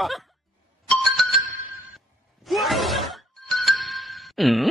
妈！嗯？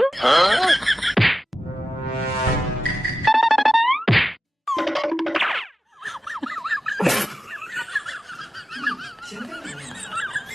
行政人员，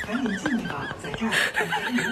赶紧进去吧，在这儿等着您。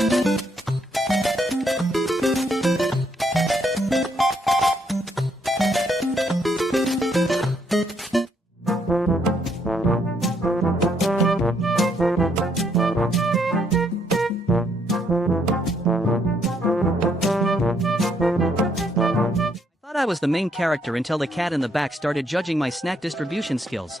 I was the main character until the cat in the back started judging my snack distribution skills.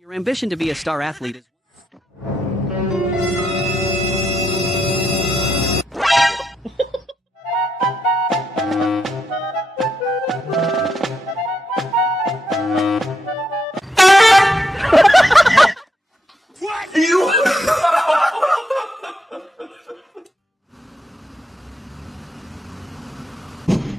Your ambition to be a star athlete is...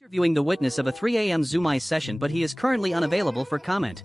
Interviewing the witness of a 3 a.m. Zoom Eyes session, but he is currently unavailable for comment.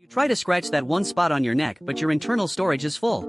You try to scratch that one spot on your neck, but your internal storage is full.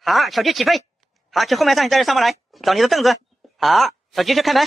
好，小鸡起飞，好，去后面站，你在这上面来，找你的凳子，好，小鸡去开门，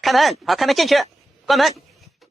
开门，好，开门进去，关门。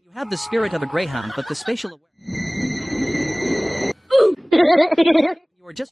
You have the spirit of a greyhound, but the spatial awareness. You are just.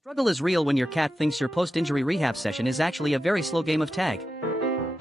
Struggle is real when your cat thinks your post-injury rehab session is actually a very slow game of tag.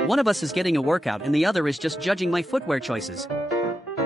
One of us is getting a workout and the other is just judging my footwear choices.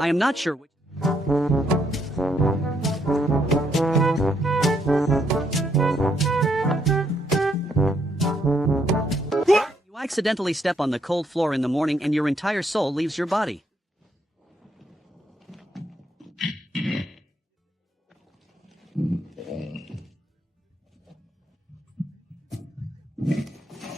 I am not sure which. You accidentally step on the cold floor in the morning and your entire soul leaves your body.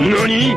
NANI?!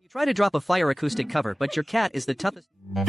You try to drop a fire acoustic cover, but your cat is the toughest. You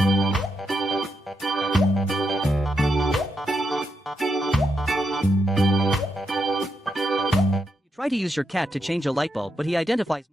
try to use your cat to change a light bulb, but he identifies.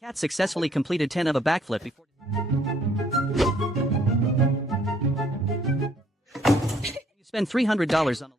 My cat successfully completed 10 of a backflip before. You spend $300 on a...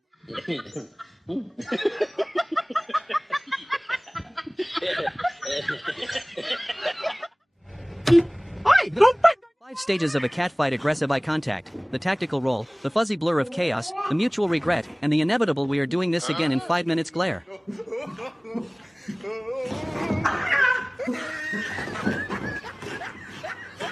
Five stages of a catfight: aggressive eye contact, the tactical roll, the fuzzy blur of chaos, the mutual regret, and the inevitable "we are doing this again in 5 minutes" glare.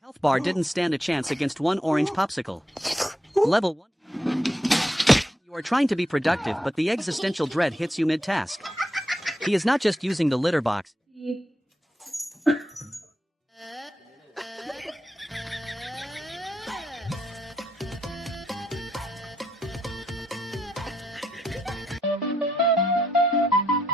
Health bar didn't stand a chance against one orange popsicle. Level 1. You are trying to be productive, but the existential dread hits you mid-task. He is not just using the litter box. The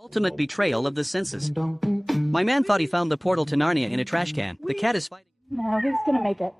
ultimate betrayal of the senses. My man thought he found the portal to Narnia in a trash can. The cat is fighting. No, he's gonna make it.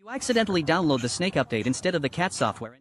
You accidentally download the Snake update instead of the cat software.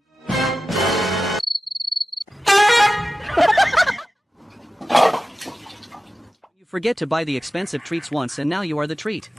You forget to buy the expensive treats once and now you are the treat.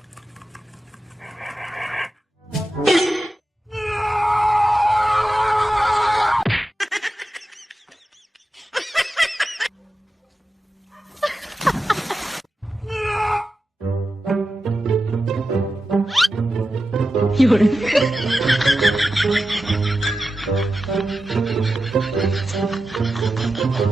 有人。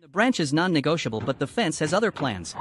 The branch is non-negotiable, but the fence has other plans.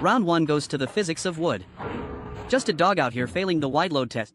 Round 1 goes to the physics of wood. Just a dog out here failing the wide load test.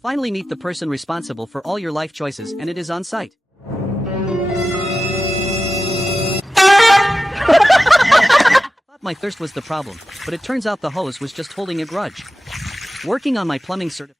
Finally meet the person responsible for all your life choices, and it is on site. Thought my thirst was the problem, but it turns out the hose was just holding a grudge. Working on my plumbing certificate.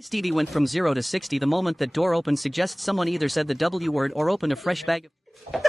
Stevie went from 0 to 60 the moment that door opened suggests someone either said the W word or opened a fresh bag of... I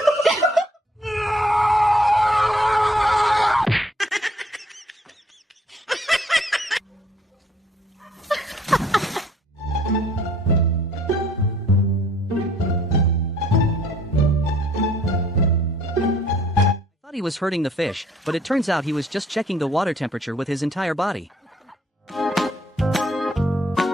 thought he was hurting the fish, but it turns out he was just checking the water temperature with his entire body.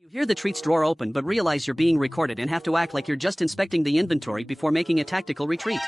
You hear the treats drawer open but realize you're being recorded and have to act like you're just inspecting the inventory before making a tactical retreat.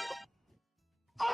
The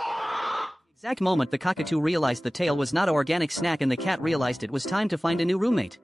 exact moment the cockatoo realized the tail was not an organic snack and the cat realized it was time to find a new roommate.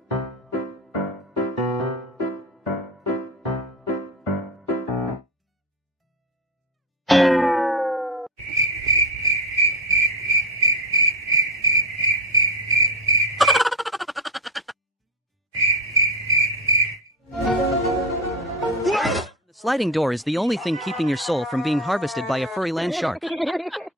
The sliding door is the only thing keeping your soul from being harvested by a furry land shark.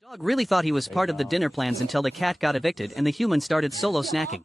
Dog really thought he was part of the dinner plans until the cat got evicted and the human started solo snacking.